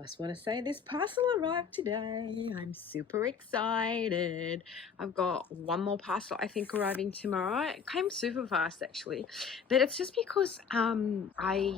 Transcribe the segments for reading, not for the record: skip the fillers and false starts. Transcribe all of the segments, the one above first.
just want to say this parcel arrived today. I'm super excited. I've got one more parcel I think arriving tomorrow. It came super fast actually, but it's just because I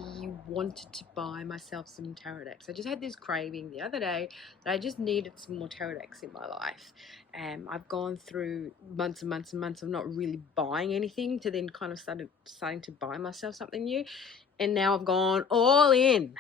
wanted to buy myself some tarot decks. I just had this craving the other day that I just needed some more tarot decks in my life. I've gone through months and months and months of not really buying anything to then kind of starting to buy myself something new. And now I've gone all in.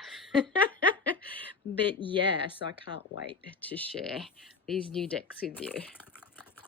But yeah, so I can't wait to share these new decks with you.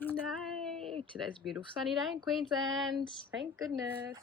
Yay! Today's a beautiful sunny day in Queensland. Thank goodness.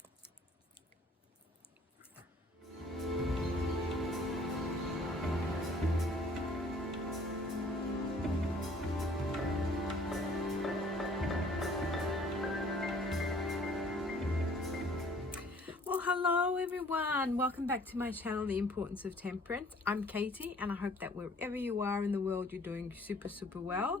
Hello everyone, welcome back to my channel, The Importance of Temperance. I'm Katie and I hope that wherever you are in the world you're doing super well.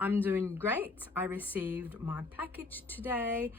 I'm doing great. I received my package today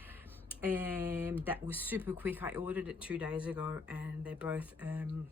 and that was super quick. I ordered it 2 days ago and they both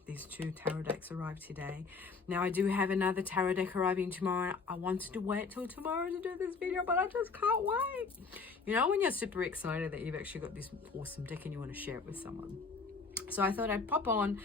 these two tarot decks arrived today. Now I do have another tarot deck arriving tomorrow. I wanted to wait till tomorrow to do this video, but I just can't wait. You know when you're super excited that you've actually got this awesome deck and you want to share it with someone. So I thought I'd pop on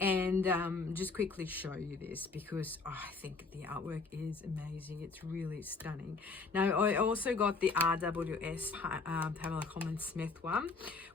and just quickly show you this because I think the artwork is amazing. It's really stunning. Now I also got the RWS Pamela Coleman Smith one,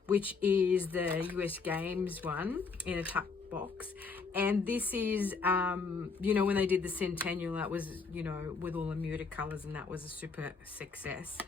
which is the US Games one in a tuck box. And this is you know when they did the centennial, that was, you know, with all the muted colors, and that was a super success.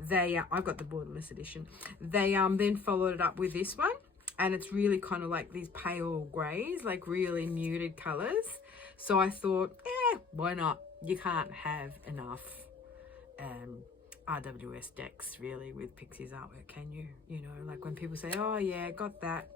They I got the borderless edition. They then followed it up with this one, and it's really kind of like these pale grays, like really muted colors. So I thought, why not? You can't have enough RWS decks really with Pixie's artwork, can you? You know, like when people say, oh yeah, got that,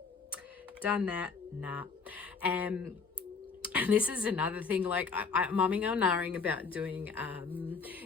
done that, nah. And this is another thing, like I'm umming and ahhing about doing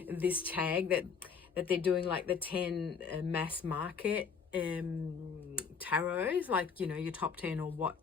this tag that they're doing, like the 10 mass market tarots, like, you know, your top 10 or what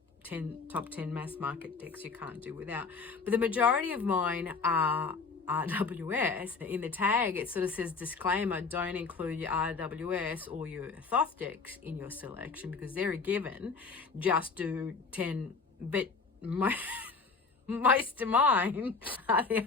top 10 mass market decks you can't do without. But the majority of mine are RWS. In the tag it sort of says disclaimer, don't include your RWS or your Thoth decks in your selection because they're a given. Just do 10, but most of mine are the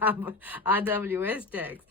RWS decks.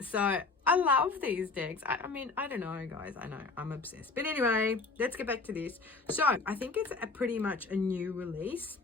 So I love these decks. I mean, I don't know, guys. I know I'm obsessed. But anyway, let's get back to this. So I think it's pretty much a new release.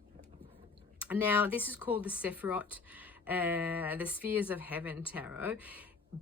Now, this is called the Sefirot, the Spheres of Heaven Tarot,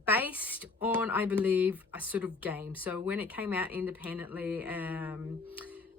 based on, I believe, a sort of game. So when it came out independently,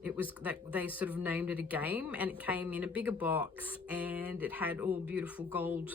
it was that they sort of named it a game, and it came in a bigger box and it had all beautiful gold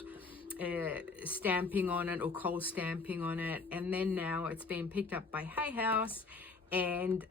stamping on it, or coal stamping on it. And then now it's been picked up by Hay House and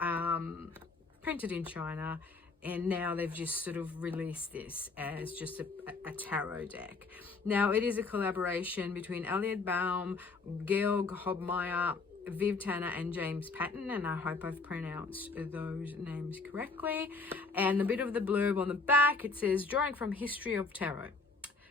printed in China, and now they've just sort of released this as just a tarot deck. Now it is a collaboration between Elliot Baum, Georg Hobmeier, Viv Tanner and James Patton, and I hope I've pronounced those names correctly. And a bit of the blurb on the back, it says, drawing from history of tarot,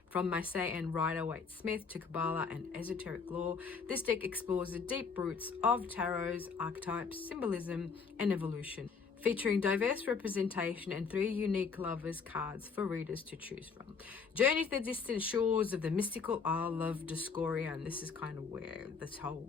from Maasai and Rider-Waite Smith to Kabbalah and esoteric lore, this deck explores the deep roots of tarot's archetypes, symbolism, and evolution, featuring diverse representation and 3 unique lovers cards for readers to choose from. Journey to the distant shores of the mystical Isle of Discoria, and this is kind of where this whole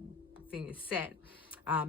thing is set,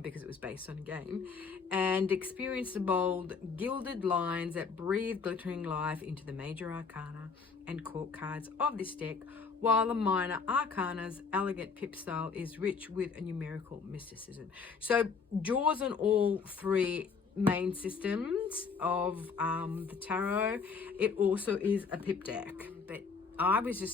because it was based on a game, and experience the bold gilded lines that breathe glittering life into the major arcana and court cards of this deck, while the minor arcana's elegant pip style is rich with a numerical mysticism. So draws on all 3 main systems of the tarot. It also is a pip deck, but I was just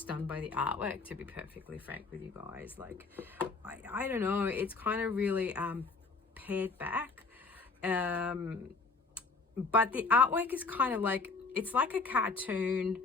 stunned by the artwork, to be perfectly frank with you guys. Like I don't know, it's kind of really pared back, but the artwork is kind of like, it's like a cartoonish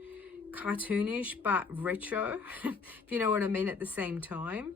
but retro, if you know what I mean, at the same time.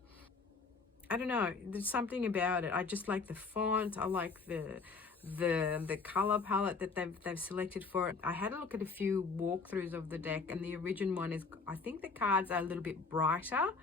I don't know, there's something about it. I just like the font. I like the color palette that they've selected for it. I had a look at a few walkthroughs of the deck, and the original one is, I think the cards are a little bit brighter.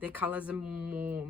Their colors are more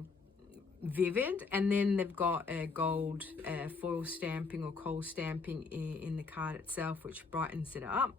vivid, and then they've got a gold foil stamping or coal stamping in the card itself, which brightens it up.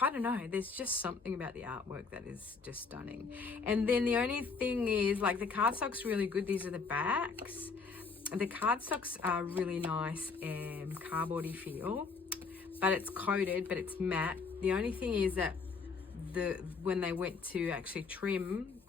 I don't know, there's just something about the artwork that is just stunning. And then the only thing is, like, the cardstock's really good. These are the backs. The cardstocks are really nice and cardboardy feel, but it's coated, but it's matte. The only thing is that when they went to actually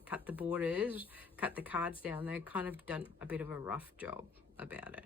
cut the borders, cut the cards down, they kind of done a bit of a rough job about it.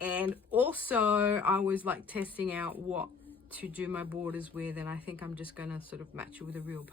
And also I was like testing out what to do my borders with, and I think I'm just gonna sort of match it with a real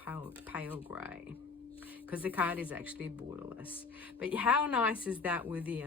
pale gray, because the card is actually borderless. But how nice is that with the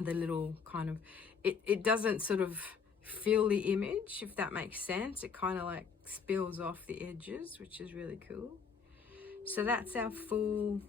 little kind of, it doesn't sort of fill the image, if that makes sense. It kind of like spills off the edges, which is really cool. So that's our full,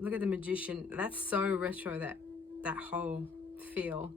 look at the Magician. That's so retro, that whole feel.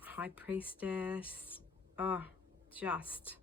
High Priestess. Oh, just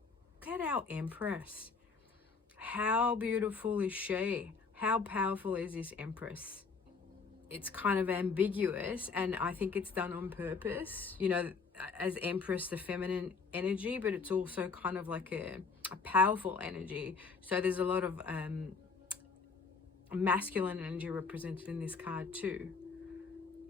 look at our Empress. How beautiful is she? How powerful is this Empress? It's kind of ambiguous, and I think it's done on purpose, you know, as Empress, the feminine energy, but it's also kind of like a powerful energy. So there's a lot of masculine energy represented in this card too,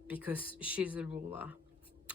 because she's the ruler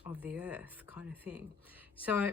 of the earth, kind of thing. So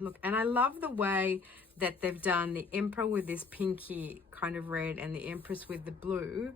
look, and I love the way that they've done the Emperor with this pinky kind of red and the Empress with the blue,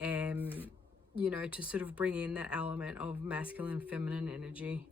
you know, to sort of bring in that element of masculine feminine energy.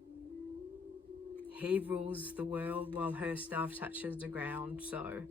He rules the world while her staff touches the ground, so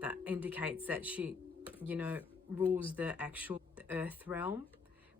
that indicates that she, you know, rules the earth realm,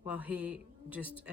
while he just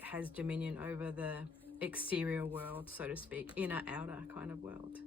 has dominion over the exterior world, so to speak, inner outer kind of world.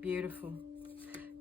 Beautiful,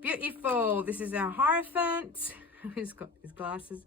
beautiful. This is our Hierophant. He's got his glasses,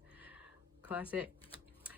classic.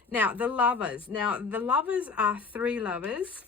Now the lovers. Now the lovers are 3 lovers.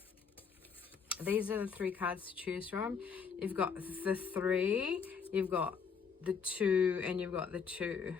These are the 3 cards to choose from. You've got the 3, you've got the 2, and you've got the 2.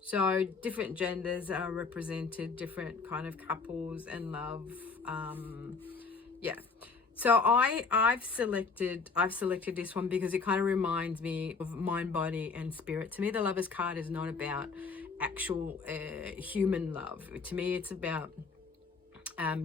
So different genders are represented, different kind of couples and love. Yeah. So I've selected this one because it kind of reminds me of mind, body, and spirit. To me, the Lovers card is not about actual human love. To me, it's about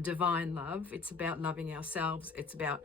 divine love. It's about loving ourselves. It's about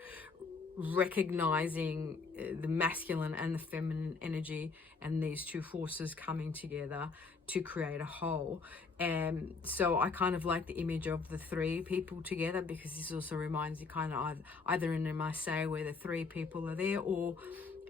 recognizing the masculine and the feminine energy, and these 2 forces coming together to create a whole. And so I kind of like the image of the 3 people together, because this also reminds you kind of either in the Marseille where the 3 people are there, or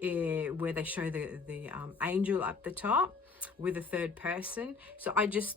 where they show the angel up the top with a 3rd person. So I just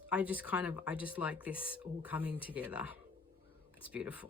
like this all coming together. It's beautiful.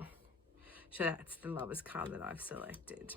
So that's the Lovers card that I've selected.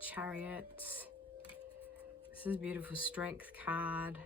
Chariot. This is a beautiful Strength card.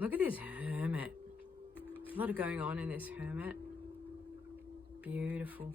Look at this Hermit. There's a lot of going on in this Hermit. Beautiful.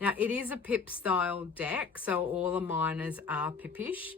Now, it is a pip style deck, so all the minors are pippish,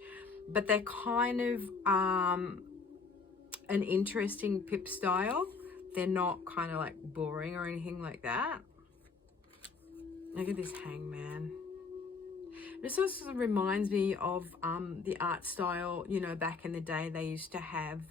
but they're kind of an interesting pip style. They're not kind of like boring or anything like that. Look at this Hangman. This also reminds me of the art style, you know, back in the day they used to have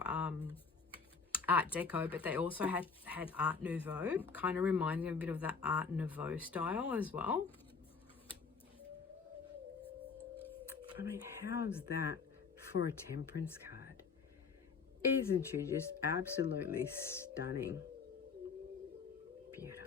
Art Deco, but they also had Art Nouveau. Kind of reminds me a bit of that Art Nouveau style as well. I mean, how's that for a Temperance card? Isn't she just absolutely stunning? Beautiful.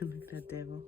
Look at that devil.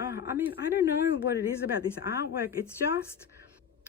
Oh, I mean, I don't know what it is about this artwork. It's just,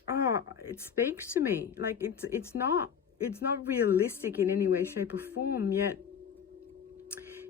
oh, it speaks to me. Like it's not realistic in any way, shape, or form. Yet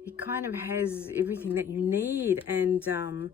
it kind of has everything that you need. And oh,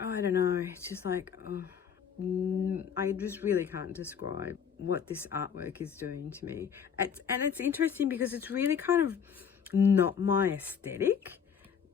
I don't know. It's just like, oh, I just really can't describe what this artwork is doing to me. It's interesting because it's really kind of not my aesthetic,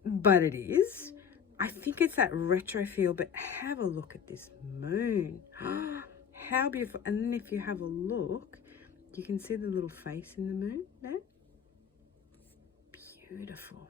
but it is. I think it's that retro feel, but have a look at this moon. How beautiful. And then if you have a look, you can see the little face in the moon there. Beautiful.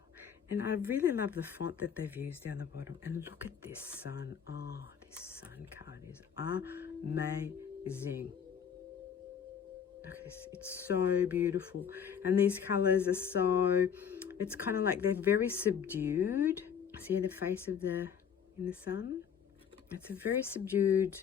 And I really love the font that they've used down the bottom. And look at this sun. Oh, this sun card is amazing. Look at this. It's so beautiful. And these colors are so, it's kind of like they're very subdued. See the face of in the sun? It's a very subdued,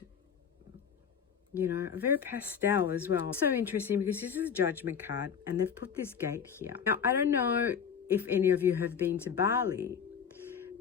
you know, a very pastel as well. So interesting because this is a judgment card and they've put this gate here. Now, I don't know if any of you have been to Bali,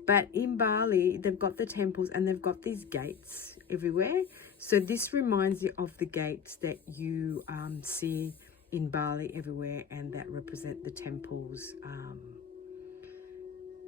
but in Bali, they've got the temples and they've got these gates everywhere. So this reminds you of the gates that you see in Bali everywhere and that represent the temples.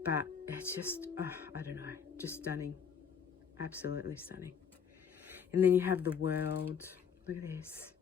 But it's just, I don't know, just stunning. Absolutely stunning. And then you have the world. Look at this.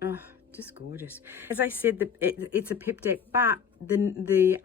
Oh, just gorgeous. As I said, it's a pip deck, but the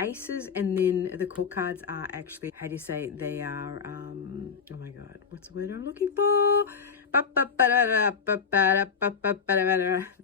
aces and then the court cards are actually, how do you say, they are, oh my God, what's the word I'm looking for?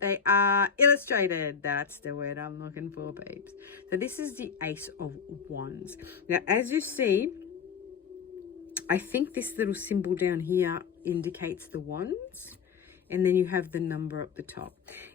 They are illustrated. That's the word I'm looking for, babes. So this is the Ace of Wands. Now, as you see, I think this little symbol down here indicates the wands. And then you have the number up the top.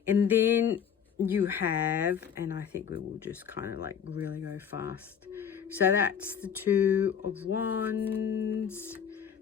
And then you have, and I think we will just kind of like really go fast. So that's the Two of Wands.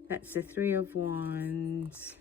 That's the Three of Wands.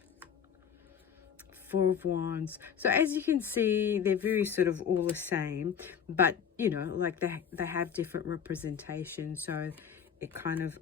Four of Wands. So as you can see, they're very sort of all the same, but you know, like they have different representations. So it kind of,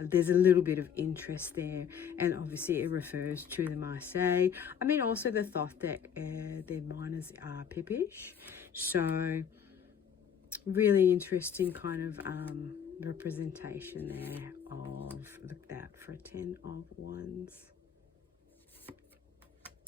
there's a little bit of interest there, and obviously it refers to the Marseille. I mean, also the Thoth deck, their minors are pippish. So really interesting kind of representation there of, look at that, for a 10 of Wands.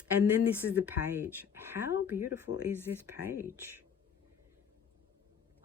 And then this is the page. How beautiful is this page?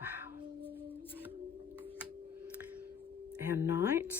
Wow. Our knight.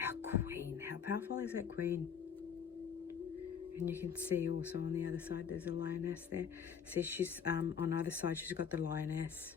Our queen. How powerful is that queen? And you can see also on the other side there's a lioness there. See, she's on either side she's got the lioness.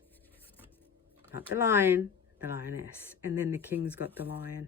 Not the lion, the lioness. And then the king's got the lion.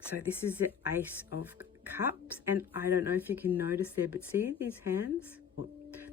So this is the Ace of Cups, and I don't know if you can notice there, but see these hands?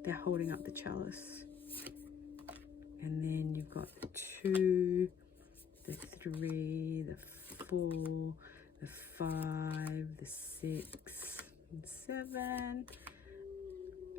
They're holding up the chalice. And then you've got the 2, the 3, the 4, the 5, the 6, and 7.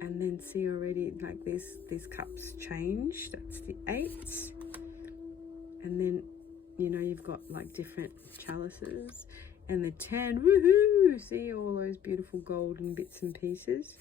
And then see already like this, these cups change. That's the 8. And then, you know, you've got like different chalices. And the 10, woohoo! See all those beautiful golden bits and pieces.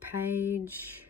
Page,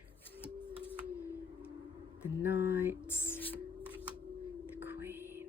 the knight, the queen,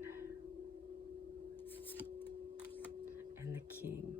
and the king.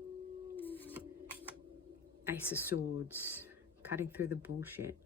Ace of Swords, cutting through the bullshit.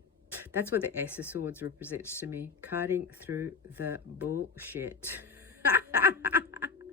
That's what the Ace of Swords represents to me, cutting through the bullshit.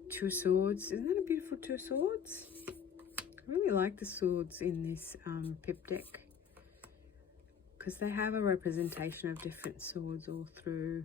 Two swords. Isn't that a beautiful 2 swords? I really like the swords in this pip deck because they have a representation of different swords all through.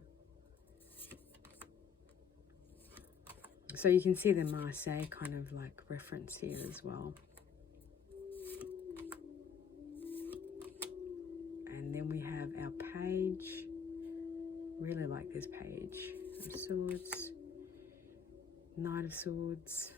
So you can see the Marseille kind of like reference here as well. And then we have our page. Really like this page of swords. Knight of Swords,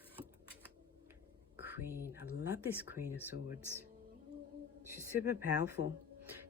Queen. I love this Queen of Swords. She's super powerful.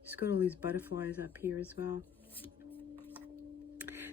She's got all these butterflies up here as well.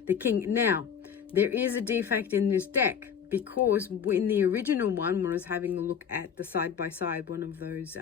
The King. Now, there is a defect in this deck because in the original one, when I was having a look at the side-by-side, one of those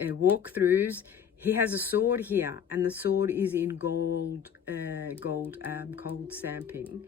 walkthroughs, he has a sword here, and the sword is in gold, cold stamping,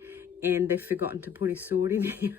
and they've forgotten to put his sword in here.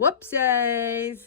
Whoopsies!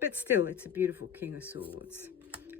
But still, it's a beautiful King of Swords.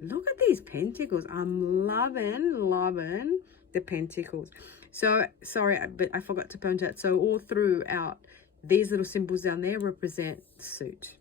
Look at these pentacles. I'm loving the pentacles. So, sorry, but I forgot to point out. So, all throughout, these little symbols down there represent the suit.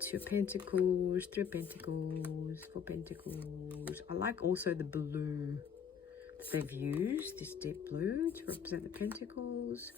2 of Pentacles, 3 of Pentacles, 4 Pentacles. I like also the blue that they've used, this deep blue, to represent the Pentacles.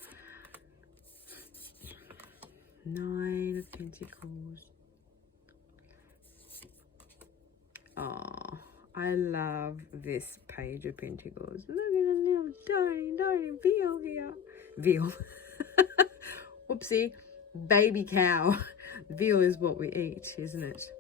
9 of Pentacles. Oh, I love this Page of Pentacles. Look at a little tiny veal here. Veal. Whoopsie. Baby cow. Veal is what we eat, isn't it?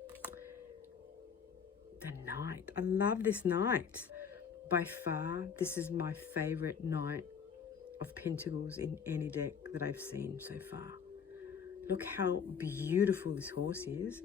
The Knight. I love this Knight. By far, this is my favorite Knight of Pentacles in any deck that I've seen so far. Look how beautiful this horse is.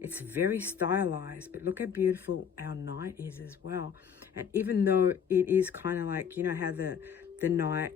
It's very stylized, but look how beautiful our Knight is as well. And even though it is kind of like, you know how the Knight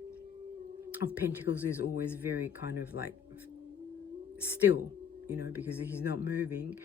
of Pentacles is always very kind of like still, you know, because he's not moving,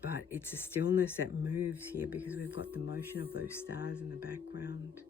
but it's a stillness that moves here because we've got the motion of those stars in the background,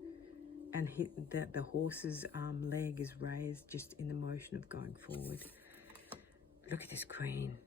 and the horse's leg is raised just in the motion of going forward. Look at this Queen.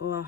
Oh,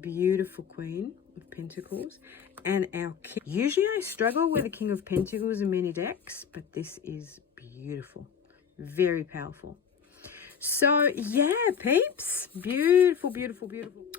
beautiful Queen of Pentacles. And our King. Usually I struggle with the King of Pentacles in many decks, but this is beautiful. Very powerful. So yeah, peeps, beautiful.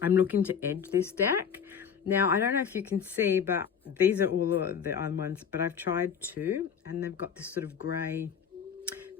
I'm looking to edge this deck. Now, I don't know if you can see, but these are all the other ones, but I've tried 2, and they've got this sort of grey,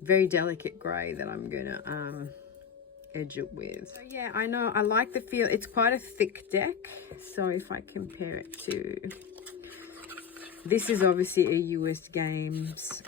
very delicate grey that I'm gonna edge it with. So yeah, I know, I like the feel. It's quite a thick deck, so if I compare it to, this is obviously a US Games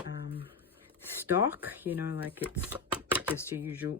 stock, you know, like it's just your usual.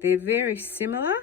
They're very similar.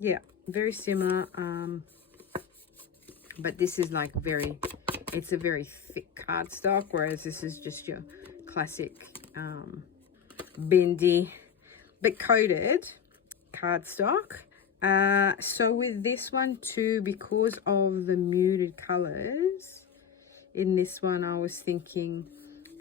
Yeah, very similar. But this is like it's a very thick cardstock, whereas this is just your classic bendy but coated cardstock. So with this one too, because of the muted colors in this one, I was thinking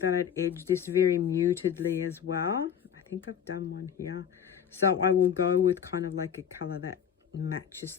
that I'd edge this very mutedly as well. I think I've done one here, so I will go with kind of like a color that matches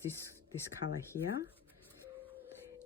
this color here.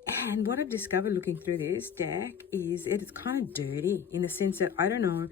And what I've discovered looking through this deck is it's kind of dirty, in the sense that I don't know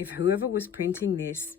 if whoever was printing this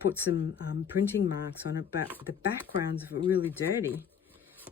put some printing marks on it, but the backgrounds are really dirty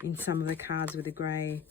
in some of the cards with the grey,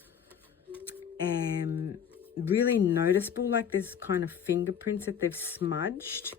and really noticeable, like there's kind of fingerprints that they've smudged,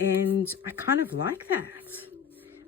and I kind of like that.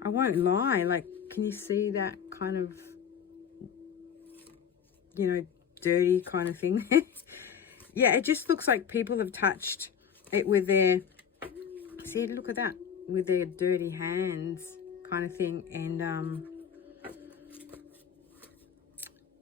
I won't lie, like, can you see that kind of, you know, dirty kind of thing? Yeah, it just looks like people have touched it with their, see, look at that, with their dirty hands kind of thing. And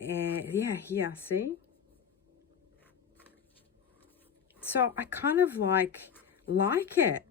yeah, here, see? So I kind of like it.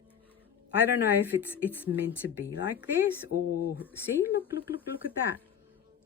I don't know if it's meant to be like this, or see, look at that.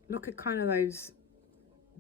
Look at kind of those,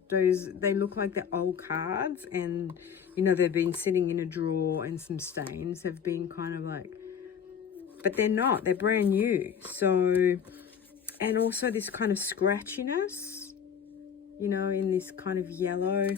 they look like they're old cards, and you know, they've been sitting in a drawer, and some stains have been kind of like, but they're not, they're brand new. So, and also this kind of scratchiness, you know, in this kind of yellow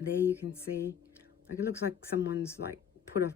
there, you can see, like, it looks like someone's like put a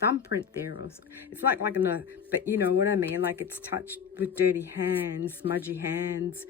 thumbprint there, or it's like another, but you know what I mean, like it's touched with dirty hands, smudgy hands,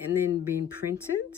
and then being printed.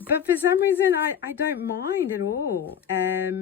But for some reason I don't mind at all. I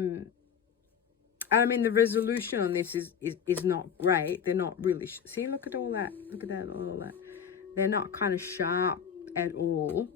mean, the resolution on this is not great. They're not really, see, look at all that, look at that, all that, they're not kind of sharp at all.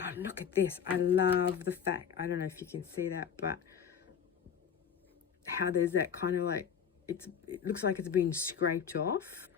Oh, look at this. I love the fact, I don't know if you can see that, but how there's that kind of like, it looks like it's been scraped off.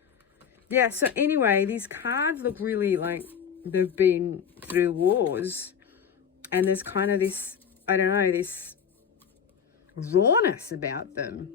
yeah, so anyway, these cards look really like they've been through wars. And there's kind of this, I don't know, this rawness about them.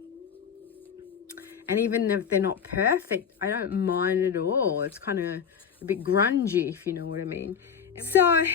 And even if they're not perfect, I don't mind at all. It's kind of a bit grungy, if you know what I mean. So,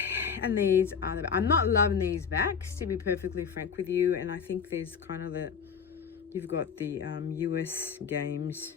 and these are the, I'm not loving these backs, to be perfectly frank with you. And I think there's kind of the, you've got the US Games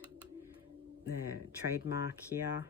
trademark here,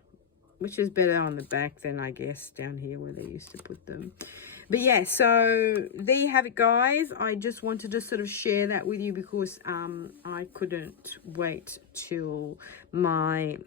which is better on the back than, I guess, down here where they used to put them. But yeah, so there you have it, guys. I just wanted to sort of share that with you because I couldn't wait till my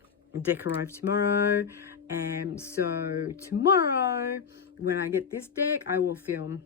deck arrived tomorrow. And so tomorrow, when I get this deck, I will film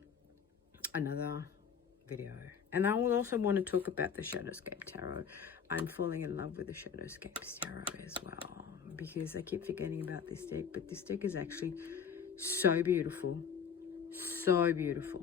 another video. And I will also want to talk about the Shadowscape Tarot. I'm falling in love with the Shadowscape Tarot as well, because I keep forgetting about this deck, but this deck is actually so beautiful. So beautiful.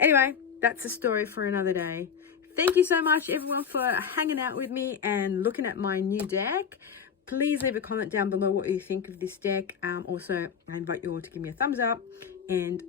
Anyway, that's a story for another day. Thank you so much, everyone, for hanging out with me and looking at my new deck. Please leave a comment down below what you think of this deck. Also, I invite you all to give me a thumbs up. And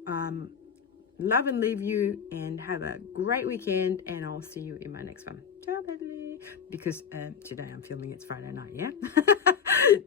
love and leave you, and have a great weekend. And I'll see you in my next one. Ciao, Beverly. Because today I'm filming, it's Friday night, yeah?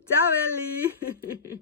Ciao, Beverly.